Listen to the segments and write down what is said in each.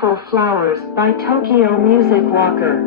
Beautiful Flowers by Tokyo Music Walker.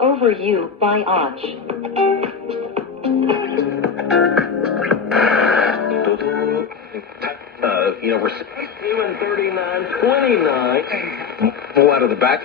Over You by Och. We're 39, 29. Pull out of the back.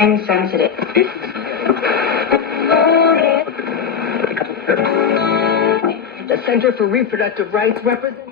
Insensitive. The Center for Reproductive Rights represents.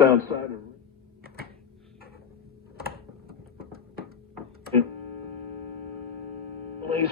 Outside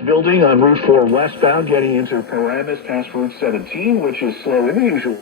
building on Route 4 westbound, getting into Paramus past Route 17, which is slower than usual.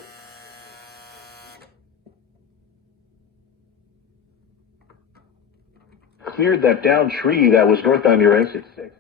Cleared that downed tree that was northbound your exit 6.